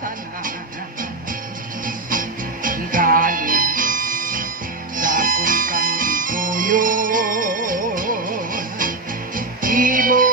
tanan galing sa akong kang tuyon imo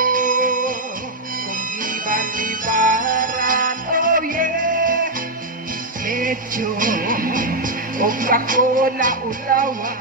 kung iban-ibaran oh yeah medyo o ako na ulawan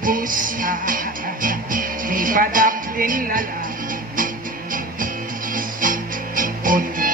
pusa may padak din na lang una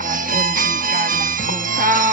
aton di ka nagbukan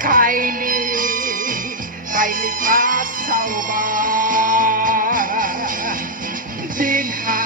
kaili kasaw ba dinha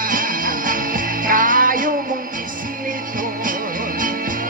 kayo mong islito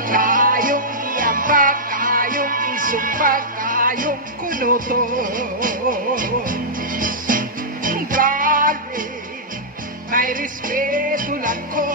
kayong iyabak kayong isumpag kayong kunuto galing may respeto lang ko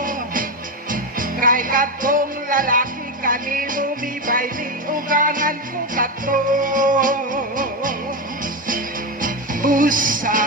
kay katong lalaki kanino mibay ni ugangan ko kato busa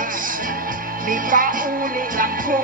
ni pauli lang ko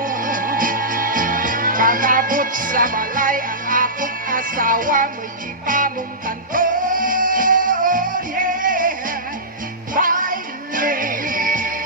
pagabot sa balay ang akong asawa mo'y kita mong kanto yeah baile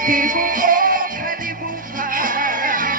di buo kalibutan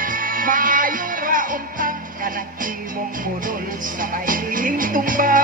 maayo raon ta kanang imong punol sa kailing tumba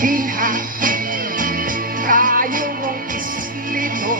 dinha kayo mong islito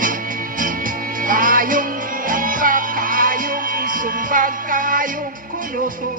kayong iyamba kayong isumbag kayong kunuton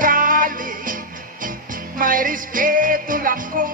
galing may respeto lang ko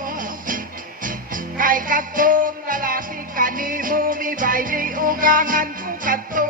kay katong lalaki kanimo mibay di ugangan ko kato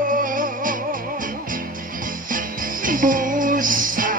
busa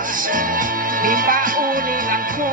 di pauni lang ko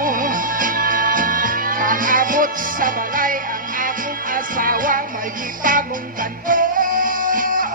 pangabot sa balay ang akong asawa may kita mong kanto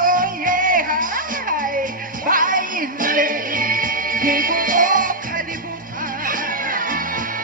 oh yeah baile di buo kalibutan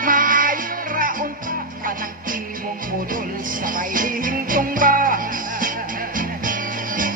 maayo raon pa kanang imong budol sa kailihing tumba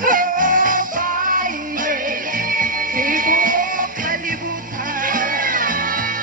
oh baile di buo kalibutan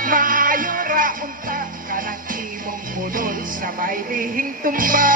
maayo raon pa kanang imong budol sa kailihing tumba